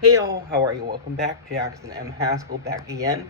Hey all, how are you? Welcome back. Jackson M. Haskell back again.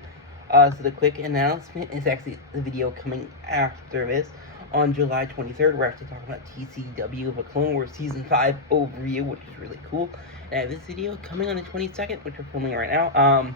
So the quick announcement is actually the video coming after this. On July 23rd, we're actually talking about TCW of a Clone Wars Season 5 overview, which is really cool. And this video coming on the 22nd, which we're filming right now.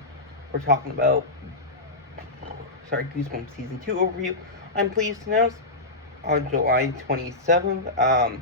We're talking about, Goosebumps Season 2 overview. I'm pleased to announce on July 27th,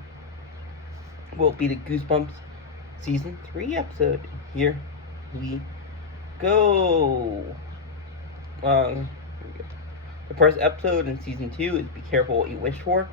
will be the Goosebumps Season 3 episode. Here we go. Here we go. The first episode in Season 2 is Be Careful What You Wish For.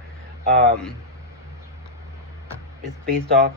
It's based off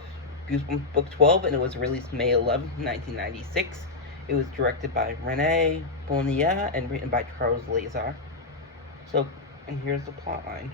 Goosebumps Book 12, and it was released May 11th, 1996. It was directed by Renee Bonilla and written by Charles Lazar. So, and here's the plotline.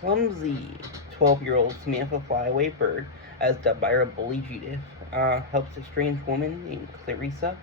Clumsy 12-year-old Samantha Flyaway Bird, as dubbed by her bully Judith, helps a strange woman named Clarissa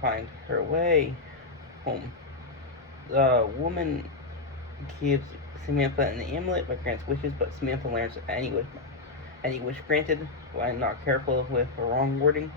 find her way home. The woman gives Samantha an amulet that grants wishes, but Samantha learns that any wish granted, when not careful with the wrong wording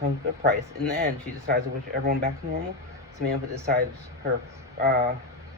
comes with a price. In the end, she decides to wish everyone back to normal. Samantha decides her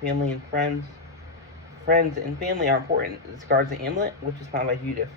family and friends and family are important. Discards the amulet, which is found by Judith.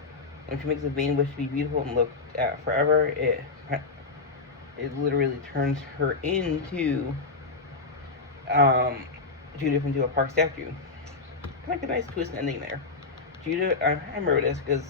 When she makes a vain wish to be beautiful and looked at forever, it literally turns her into Judith into a park statue. Kind of like a nice twist ending there. Judith, I remember this because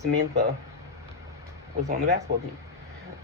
Samantha was on the basketball team.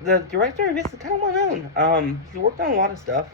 The director of this is kind of well known. He worked on a lot of stuff.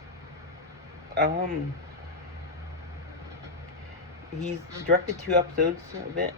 He's directed 2 episodes of it,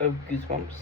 of Goosebumps.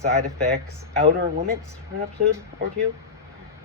Side Effects, Outer Limits for an episode or 2.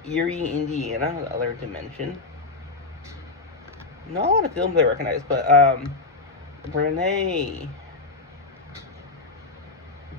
Erie, Indiana, the other dimension. Not a lot of films I recognize, but Renee,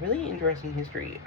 really interesting history.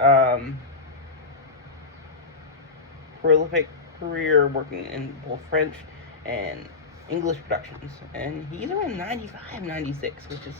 Prolific career working in both French and English productions, and he's around 95, 96, which is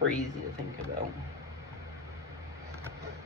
crazy to think about.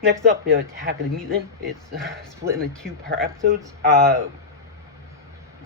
Next up, we have Attack of the Mutant. It's split into 2-part episodes,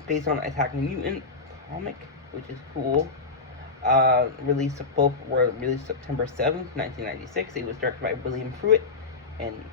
based on Attack of the Mutant comic, which is cool. Both were released September 7th, 1996. It was directed by William Pruitt and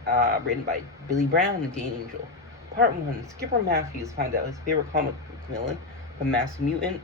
written by Billy Brown and Dan Angel. Part 1, Skipper Matthews finds out his favorite comic villain, the Masked Mutant,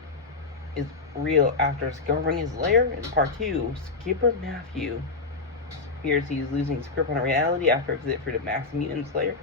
is real after discovering his lair. In Part 2, Skipper Matthew fears he is losing his grip on reality after a visit through the Masked Mutant's lair,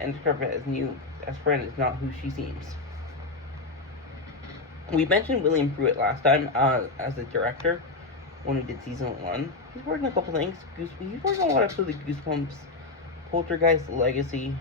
and discovers that his new best friend is not who she seems. We mentioned William Pruitt last time as the director when we did Season 1. He's working on a couple things. He's working on a lot of episodes of Goosebumps, Poltergeist Legacy.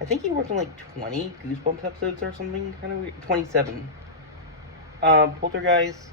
I think he worked on like 20 Goosebumps episodes or something kind of weird. 27. Poltergeist,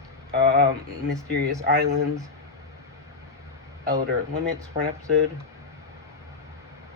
Mysterious Islands, Outer Limits for an episode.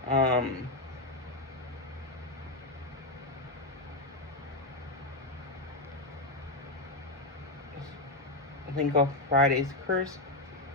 I think called Friday's Curse,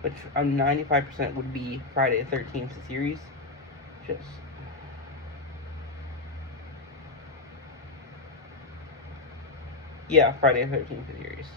which 95% would be Friday the 13th series. Friday the 13th series.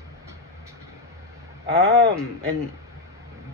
And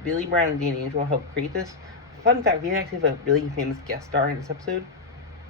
Billy Brown and Dan Angel helped create this. Fun fact, we actually have a really famous guest star in this episode,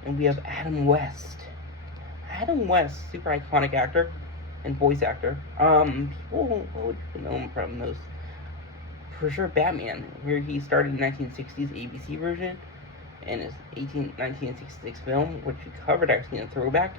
and we have Adam West. Adam West, super iconic actor and voice actor. What would people know him from? Those, for sure, Batman, where he started in the 1960s ABC version, and his 1966 film, which we covered actually in a throwback.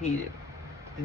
He did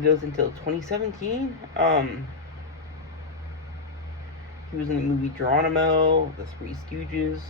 those until 2017. He was in the movie Geronimo, The Three Stooges,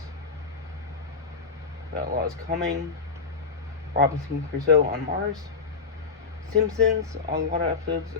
The Outlaw Is Coming, Robinson Crusoe on Mars, Simpsons, a lot of episodes,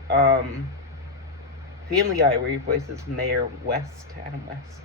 Family Guy, where he places Mayor West, Adam West,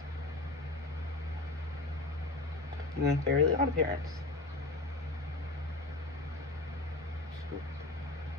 and then Fairly Odd Parents.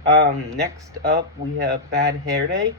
Next up, we have Bad Hair Day.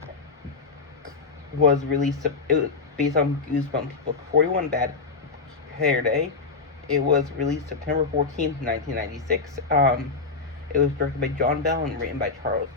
Was released, it was based on Goosebumps book 41, Bad Hair Day. It was released September 14th, 1996. It was directed by John Bell and written by Charles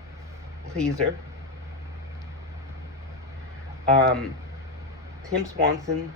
Laser. Tim Swanson.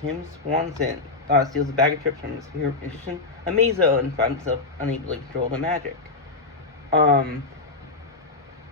Tim Swanson steals a bag of chips from his favorite magician, Amazo, and finds himself unable to control the magic.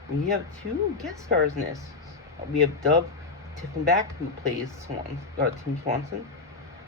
We have two guest stars in this. We have Dub Tiffenbach, who plays Tim Swanson.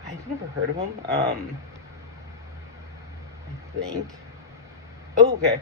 I've never heard of him. I think. Oh, okay.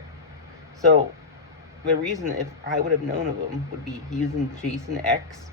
So, the reason if I would have known of him would be he was in Jason X.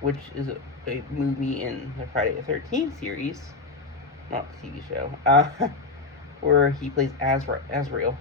Which is a movie in the Friday the 13th series, not the TV show, where he plays Azrael.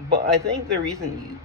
But I think the reason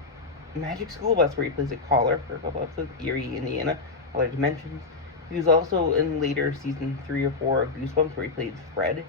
Magic School Bus, where he plays a caller for a couple episodes, Erie, Indiana, Other Dimensions. He was also in later season 3 or 4 of Goosebumps, where he played Fred.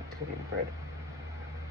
What's his name, Fred?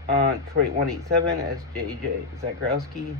Detroit 187 as J.J. Zagrowski.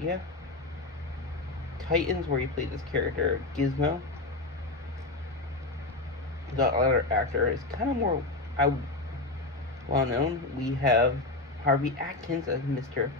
Yeah. Titans, where he played this character, Gizmo. The other actor is kind of more well known. We have Harvey Atkins as Mr.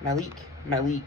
Malik. Malik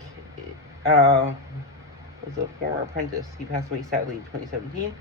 was a former apprentice. He passed away sadly in 2017.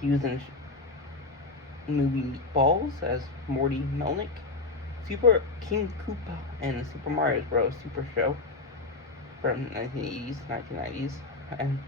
He was in the movie Meatballs as Morty Melnick. Super King Koopa and Super Mario Bros. Super Show from 1980s, 1990s. And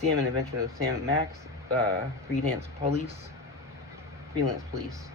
Sam and Adventures of Sam and Max, Freelance Police,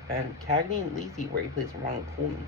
and Cagney and Lacey, where he plays Ronald Coleman.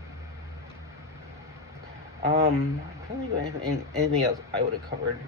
I'm trying to think of anything else I would have covered.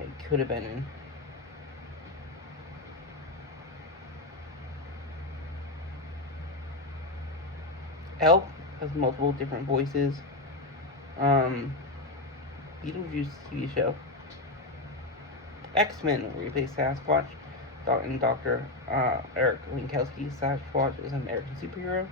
It could have been in. Elf has multiple different voices. Beetlejuice TV show. X-Men, where he plays Sasquatch. And Dr. Eric Winkowski. Sasquatch is an American superhero.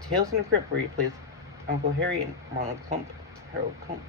Tales from the Crypt, where he plays Uncle Harry and Harold Clump.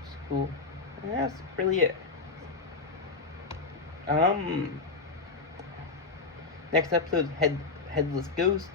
It's cool. And that's really it. Next episode is Headless Ghost.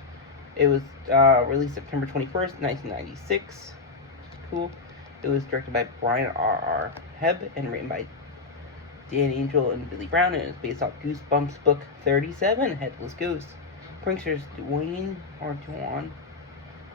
It was released September 21st, 1996. Cool. It was directed by Brian R.R. Hebb and written by Dan Angel and Billy Brown, and it's based off Goosebumps book 37, Headless Ghost. Pranksters Dwayne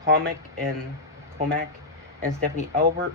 Comac and Stephanie Alpert,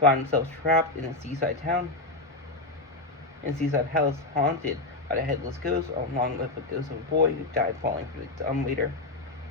found themselves trapped in a seaside house haunted by a headless ghost, along with the ghost of a boy who died falling for the dumbwaiter.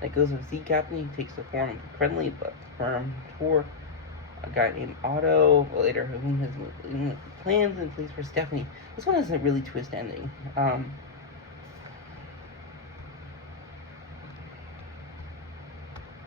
That ghost of a sea captain who takes the form of a friendly but firm tour, a guy named Otto, later whom has plans and plays for Stephanie. This one has a really twist ending.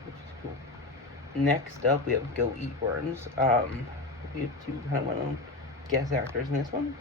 Which is cool. Next up, we have Go Eat Worms. We have two kind of well-known guest actors in this one.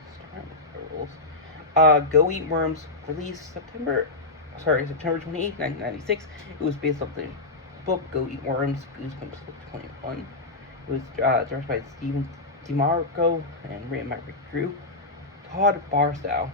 Go Eat Worms, released September 28th, 1996. It was based off the book Go Eat Worms, Goosebumps 21. It was directed by Stephen DeMarco and written by Rick Drew. Todd Barstow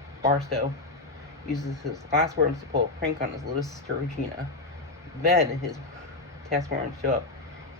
uses his last worms to pull a prank on his little sister Regina. Then his test worms show up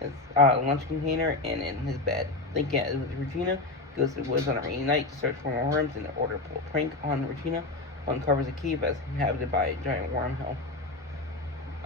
in his lunch container and in his bed. Thinking it was Regina, he goes to the woods on a rainy night to search for more worms in order to pull a prank on Regina. Uncovers a cave as inhabited by a giant wormhole.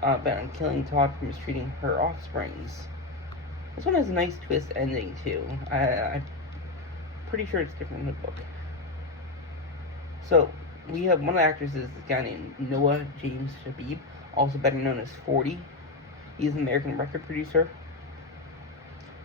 Bent on killing Todd for mistreating her offsprings. This one has a nice twist ending too. I'm pretty sure it's different in the book. So we have one of the actors is this guy named Noah James Shabib, also better known as 40. He's an American record producer.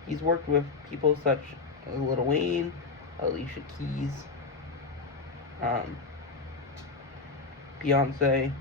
He's worked with people such as Lil Wayne, Alicia Keys, Beyonce,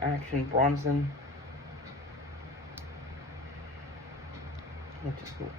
Action Bronson, which is cool.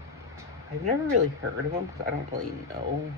I've never really heard of him because I don't really know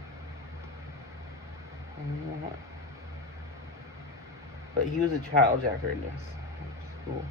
But he was a child actor in this. Which is cool.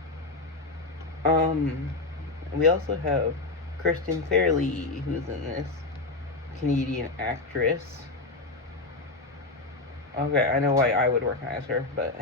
We also have Kristen Fairley, who's in this, Canadian actress. Okay, I know why I would recognize her, but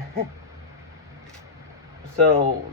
so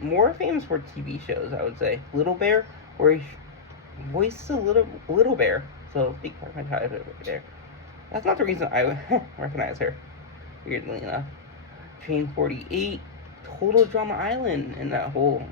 more famous for TV shows, I would say. Little Bear, where he voiced a little bear. So big part of my childhood over there. That's not the reason I recognize her. Weirdly enough, Train 48, Total Drama Island, in that whole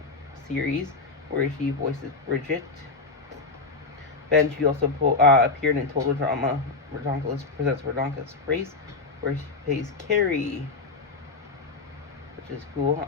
series where she voices Bridget. Then she also appeared in Total Drama Redonkulous Presents Redonkulous Race, where she plays Carrie, which is cool.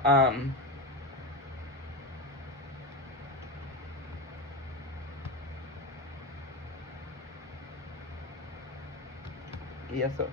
Yeah, so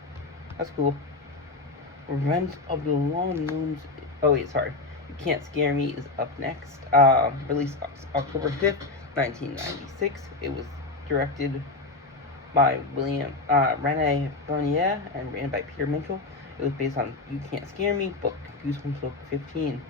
that's cool. Revenge of the Lawn Gnomes. Oh wait, sorry. You Can't Scare Me is up next. Released October 5th, 1996. It was directed by Rene Bonnier and written by Peter Mitchell. It was based on You Can't Scare Me book, Goosebumps book 15.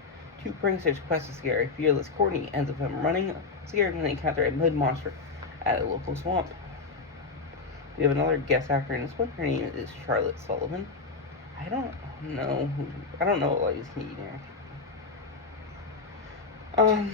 Two pranksters quest to scare a fearless Courtney ends up running scared when they encounter a mud monster at a local swamp. We have another guest actor in this one. Her name is Charlotte Sullivan. I don't know a lot of these Canadian actors.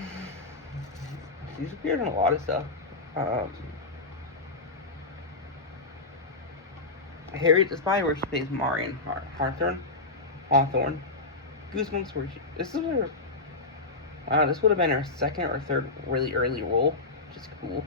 She's appeared in a lot of stuff. Harriet the Spy, where she plays Marion Hawthorne. Goosebumps, where this would have been her second or third really early role, which is cool.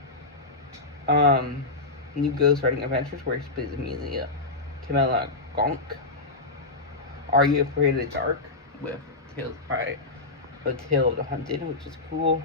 New Ghostwriting Adventures, where she plays Amelia Camilla Gonk. Are You Afraid of the Dark, with Tale of the Hunted, which is cool.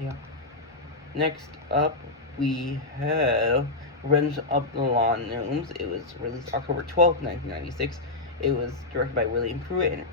Yeah. Next up, we have Revenge of the Lawn Gnomes. It was released October 12th, 1996. It was directed by William Pruitt and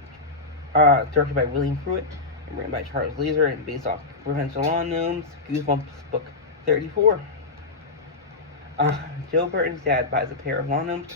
written by Charles Laser and based off Revenge of the Lawn Gnomes, Goosebumps book 34. Joe Burton's dad buys a pair of lawn gnomes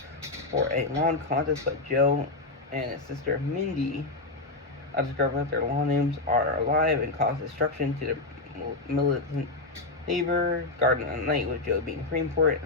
for a lawn contest, but Joe and his sister Mindy discover that their lawn gnomes are alive and cause destruction to the militant neighbor. Garden at night, with Joe being framed for it.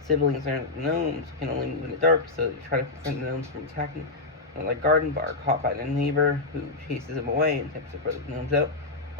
Siblings learn that the gnomes can only move in the dark, so they try to prevent the gnomes from attacking the garden, but are caught by the neighbor, who chases them away and attempts to throw the gnomes out,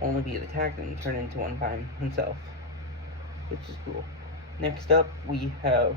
only to be attacked and turn into one by himself, which is cool. Next up, we have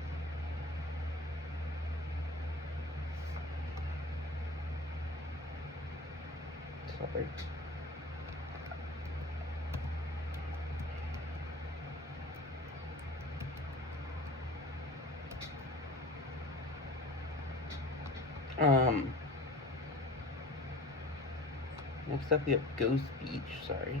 next up we have Ghost Beach. Sorry,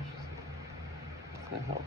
it's gonna help.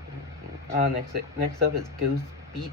Next up is Ghost Beach.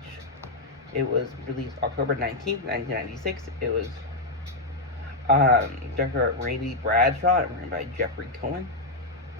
It was released October 19th, 1996. It was directed by Randy Bradshaw and written by Jeffrey Cohen.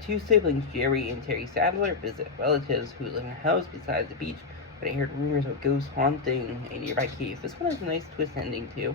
Two siblings, Jerry and Terry Sadler, visit relatives who live in a house beside the beach, but they heard rumors of ghosts haunting a nearby cave. This one has a nice twist ending too.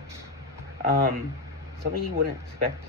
Something you wouldn't expect.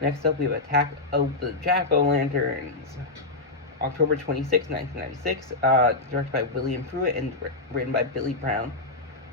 Next up, we have Attack of the Jack-O-Lanterns. October 26, 1996. Directed by William Pruitt and written by Billy Brown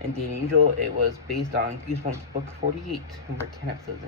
and Dan Angel. It was based on Goosebumps book 48. Number 10 episodes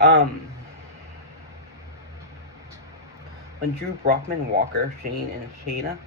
in. When Drew, Brockman, Walker, Shane, and Shayna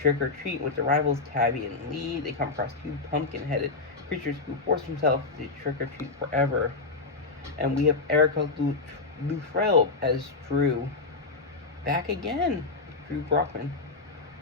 trick or treat with the rivals Tabby and Lee, they come across two pumpkin-headed creatures who force themselves to trick or treat forever. And we have Erica Luttrell as Drew. Back again, Drew Brockman.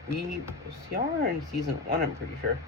We saw her in season 1, I'm pretty sure.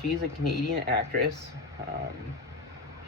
She's a Canadian actress.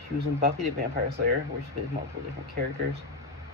She was in Buffy the Vampire Slayer, where she plays multiple different characters.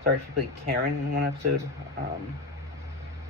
Sorry, she played Karen in one episode.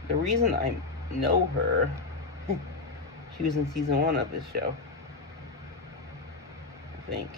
The reason I know her, she was in season 1 of this show, I think.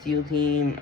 SEAL Team,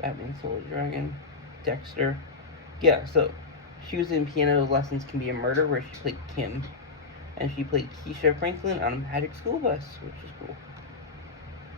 Batman Soul Dragon, Dexter. Yeah, so she was in Piano Lessons Can Be a Murder, where she played Kim, and she played Keisha Franklin on a Magic School Bus, which is cool.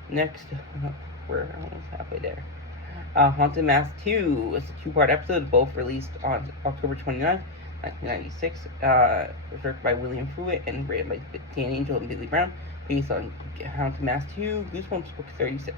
Next, we're almost halfway there. Haunted Mask 2 is a two-part episode, both released on October 29th, 1996. Directed by William Fruitt and written by Dan Angel and Billy Brown, based on Haunted Mask 2, Goosebumps Book 36.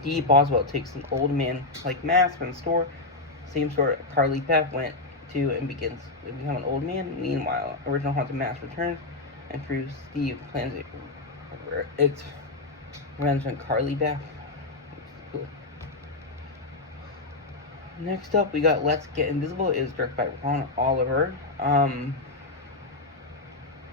Steve Boswell takes an old man-like mask from the store, same store Carly Beth went to, and begins to become an old man. Meanwhile, original Haunted Mask returns, and through Steve plans its revenge on Carly Beth. Cool. Next up, we got Let's Get Invisible. It was directed by Ron Oliver.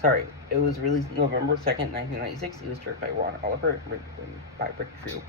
Sorry, it was released November 2nd, 1996. It was directed by Ron Oliver, written by Rick True.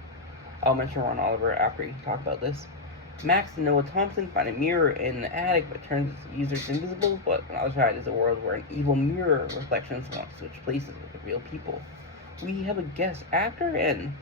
I'll mention Ron Oliver after we talk about this. Max and Noah Thompson find a mirror in the attic that turns users invisible, but on the other side is a world where an evil mirror reflections want to switch places with the real people. We have a guest actor, and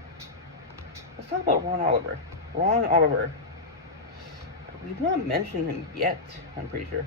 let's talk about Ron Oliver. Ron Oliver. We've not mentioned him yet, I'm pretty sure.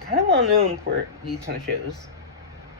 Kind of well known for these kind of shows.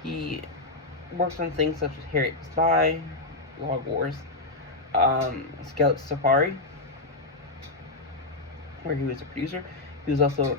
He works on things such as Harriet the Spy, Log Wars, Scout Safari, where he was a producer. He was also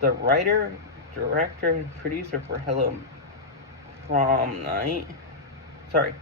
the writer, director, and producer for Hello Prom Night. Sorry,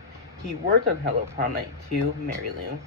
he worked on Hello Prom Night 2, Mary Lou.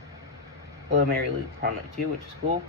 Hello Mary Lou Prom Night 2, which is cool.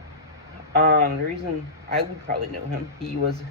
The reason I would probably know him, he was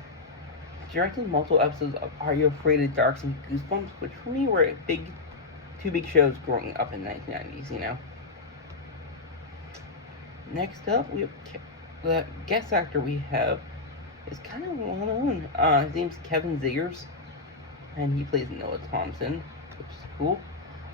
directed multiple episodes of Are You Afraid of Darks and Goosebumps, which for me were two big shows growing up in the 1990s, you know. Next up, we have the guest actor we have is kind of well known. His name's Kevin Zegers, and he plays Noah Thompson, which is cool.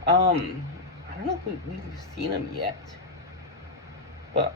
I don't know if we've seen him yet, but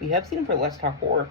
we have seen him for Let's Talk Horror.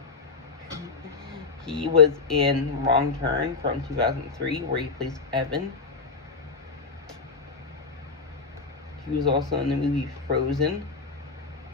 He was in Wrong Turn from 2003, where he plays Evan. He was also in the movie Frozen.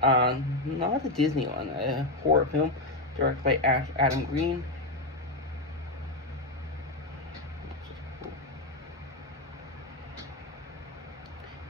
Not the Disney one, a horror film directed by Adam Green.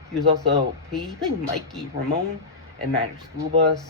He was also, he played Mikey Ramone in Magic School Bus.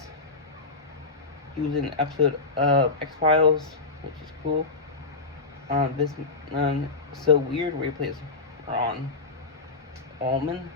He was in an episode of X-Files, which is cool. This So Weird, where he plays Ron Ullman.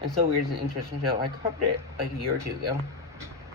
And So Weird is an interesting show. I covered it like a year or two ago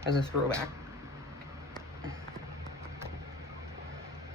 as a throwback.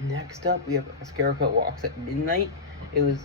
Next up, we have Scarecrow Walks at Midnight. It was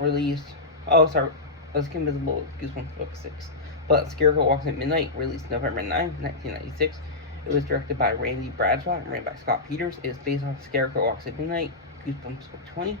released. Oh, sorry. Let's Get Invisible, Goosebumps Book 6. But Scarecrow Walks at Midnight, released November 9th, 1996. It was directed by Randy Bradshaw and written by Scott Peters. It is based off Scarecrow Walks at Midnight, Goosebumps Book 20,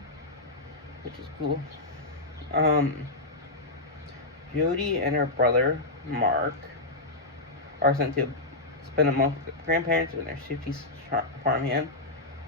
which is cool. Jody and her brother, Mark, are sent to spend a month with their grandparents and their shifty farmhand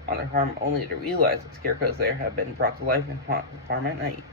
on their farm, only to realize that scarecrows there have been brought to life and haunt the farm at night.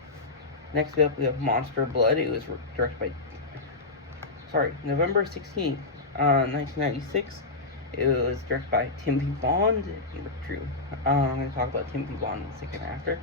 Next up, we have Monster Blood. It was directed by, November 16th, 1996. It was directed by Timothy Bond and Rick True. I'm going to talk about Timothy Bond in a second after.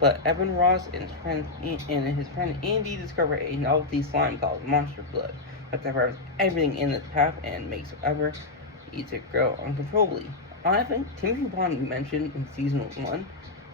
But Evan Ross and his friend Andy discover a novelty slime called Monster Blood that devours everything in its path and makes whatever eats it grow uncontrollably. I think Timothy Bond we mentioned in season 1.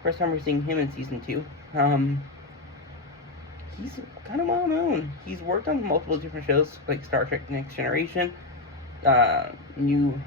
First time we're seeing him in season 2. He's kind of well known. He's worked on multiple different shows like Star Trek Next Generation, new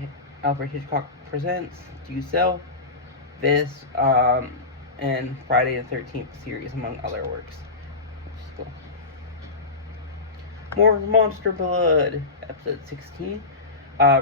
Alfred Hitchcock Presents, Do You Sell, this, and Friday the 13th series, among other works. Cool. More Monster Blood, episode 16,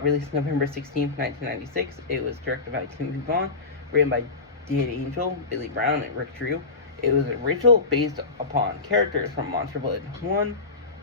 released November 16th, 1996. It was directed by Timothy Vaughn, written by Dan Angel, Billy Brown, and Rick Drew. It was original based upon characters from Monster Blood 1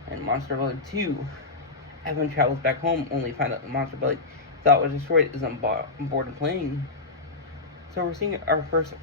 and Monster Blood 2. Evan travels back home only to find out the Monster Blood he thought was destroyed is on board a plane. So we're seeing our first,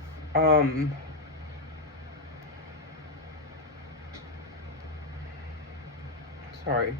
sorry,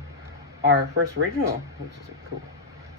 our first original, which is cool.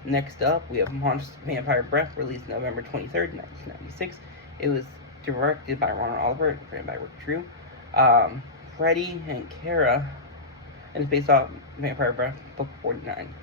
Next up, we have Monster Vampire Breath, released November 23rd, 1996. It was directed by Ron Oliver and written by Rick Drew. Freddy and Kara, and it's based off Vampire Breath, book 49.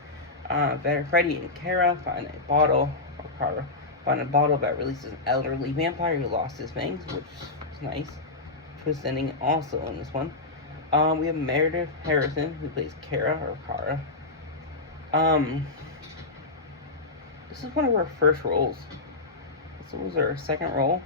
Freddy and Kara find a bottle that releases an elderly vampire who lost his fangs, which is nice. Twist ending also in this one. We have Meredith Harrison, who plays Kara or Kara. This is one of our first roles. This was our second role.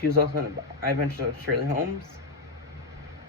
She was also in Adventures of Shirley Holmes,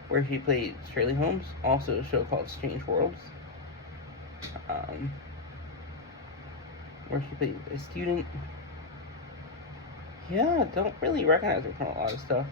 where she played Shirley Holmes. Also a show called Strange Worlds, where she played a student. Yeah, don't really recognize her from a lot of stuff.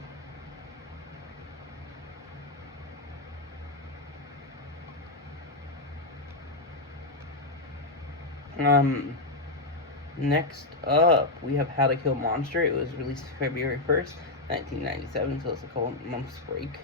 Next up, we have How to Kill a Monster. It was released February 1st, 1997, so it's a couple months break.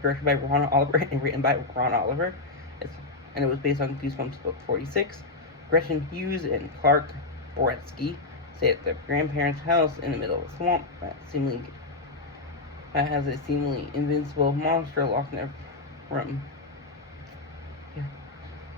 Directed by Ron Oliver and written by Ron Oliver. And it was based on Goosebumps book 46. Gretchen Hughes and Clark Boretsky stay at their grandparents' house in the middle of a swamp that has a seemingly invincible monster locked in their room. Yeah.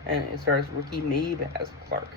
And it stars Ricky Mabe as Clark,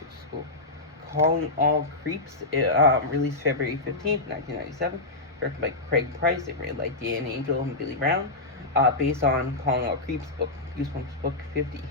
which is cool. Calling All Creeps, released February 15th, 1997, directed by Craig Price and written by Dan Angel and Billy Brown, based on Calling All Creeps, Goosebumps book 50.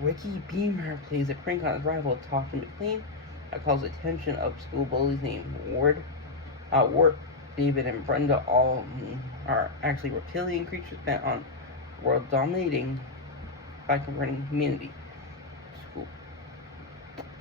Ricky Beamer plays a prank on his rival, Toffee McLean, that calls attention of school bullies named Ward, David, and Brenda, all are actually reptilian creatures bent on world dominating by converting humanity. Cool.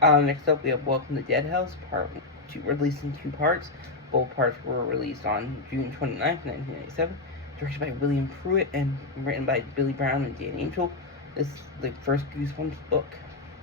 Next up, we have Welcome to Dead House, part 2, released in 2 parts. Both parts were released on June 29th, 1997. Directed by William Pruitt and written by Billy Brown and Dan Angel. This is the first Goosebumps book,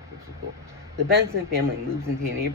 which is cool. The Benson family moves into a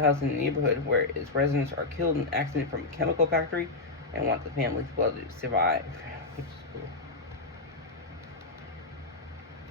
house in a neighborhood where its residents are killed in an accident from a chemical factory and want the family's blood to survive, which is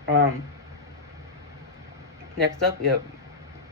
cool. Next up, we have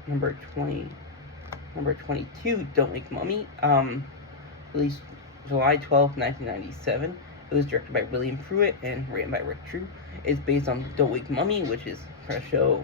number 22, Don't Wake Mummy, released July 12th, 1997. It was directed by William Pruitt and written by Rick Drew. It's based on Don't Wake Mummy, which is a show,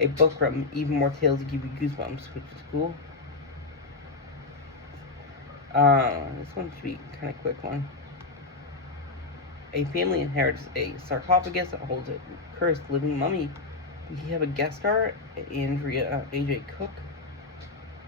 a book from Even More Tales to Give You Goosebumps, which is cool. This one should be kind of quick one. A family inherits a sarcophagus that holds a cursed living mummy. We have a guest star, Andrea A.J. Cook.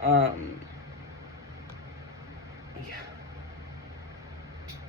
Yeah.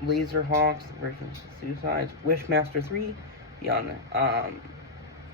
Laserhawks, version of Suicides, Wishmaster 3, Beyond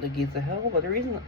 the Gates of Hell, but the reason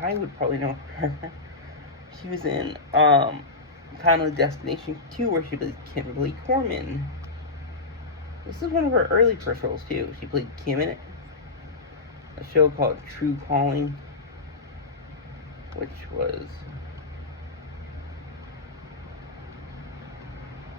I would probably know her, she was in Final Destination 2, where she played Kimberly Corman. This is one of her early first roles too. She played Kim in it. A show called True Calling, which was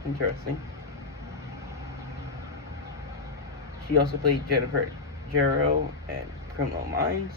interesting. She also played Jennifer Jarrow in Criminal Minds.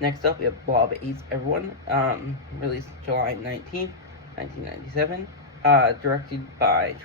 Next up, we have Blob Eats Everyone, released July 19th, 1997. Directed by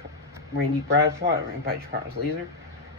Randy Bradshaw and written by Charles Laser.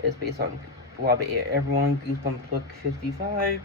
It's based on Blob Ate Everyone, Goosebumps book 55.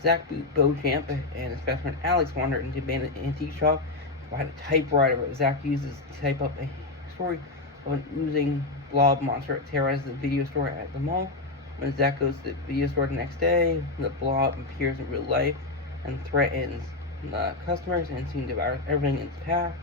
Zach Beauchamp and his best friend Alex wander into an abandoned antique shop to find a typewriter where Zach uses to type up a story of an oozing blob monster that terrorizes the video store at the mall. When Zach goes to the video store the next day, the blob appears in real life and threatens the customers and soon devours everything in its path.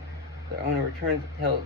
The owner returns and tells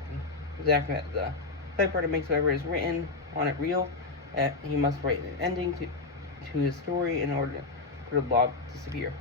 Zach that the typewriter makes whatever is written on it real, that he must write an ending to his story in order for the blob to disappear.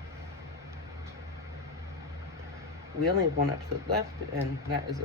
We only have one episode left, and that is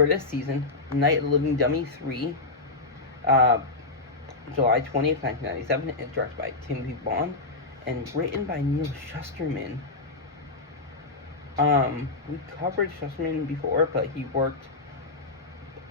for this season, Night of the Living Dummy 3, July 20th, 1997, is directed by Timothy Bond and written by Neil Shusterman. We covered Shusterman before, but he worked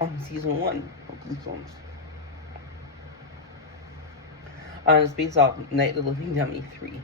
on season 1 of Goosebumps. It's based off Night of the Living Dummy 3,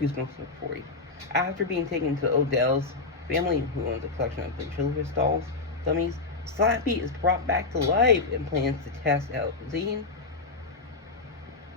Goosebumps 40. After being taken to Odell's family, who owns a collection of ventriloquist dolls, dummies, Slappy is brought back to life and plans to test out Zane,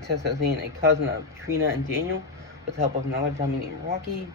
a cousin of Trina and Daniel, with the help of another dummy named Rocky.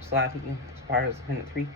Slappy inspires the 3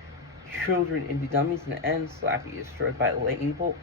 children into dummies. In the end, Slappy is destroyed by a lightning bolt.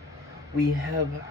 We have a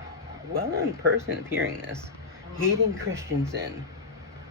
well-known person appearing in this, Hayden Christensen.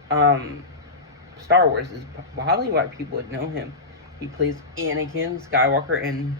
Star Wars is probably why people would know him. He plays Anakin Skywalker in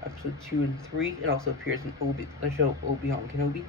episode 2 and 3, and also appears in the show Obi-Wan Kenobi,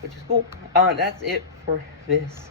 which is cool. That's it for this,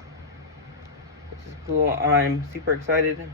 which is cool. I'm super excited.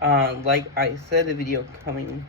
Like I said, the video coming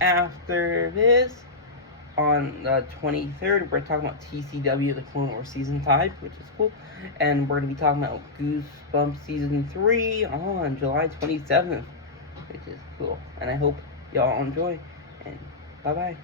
after this, on the 23rd, we're talking about TCW, the Clone Wars Season 5, which is cool. And we're going to be talking about Goosebumps Season 3 on July 27th, which is cool. And I hope y'all enjoy, and bye-bye.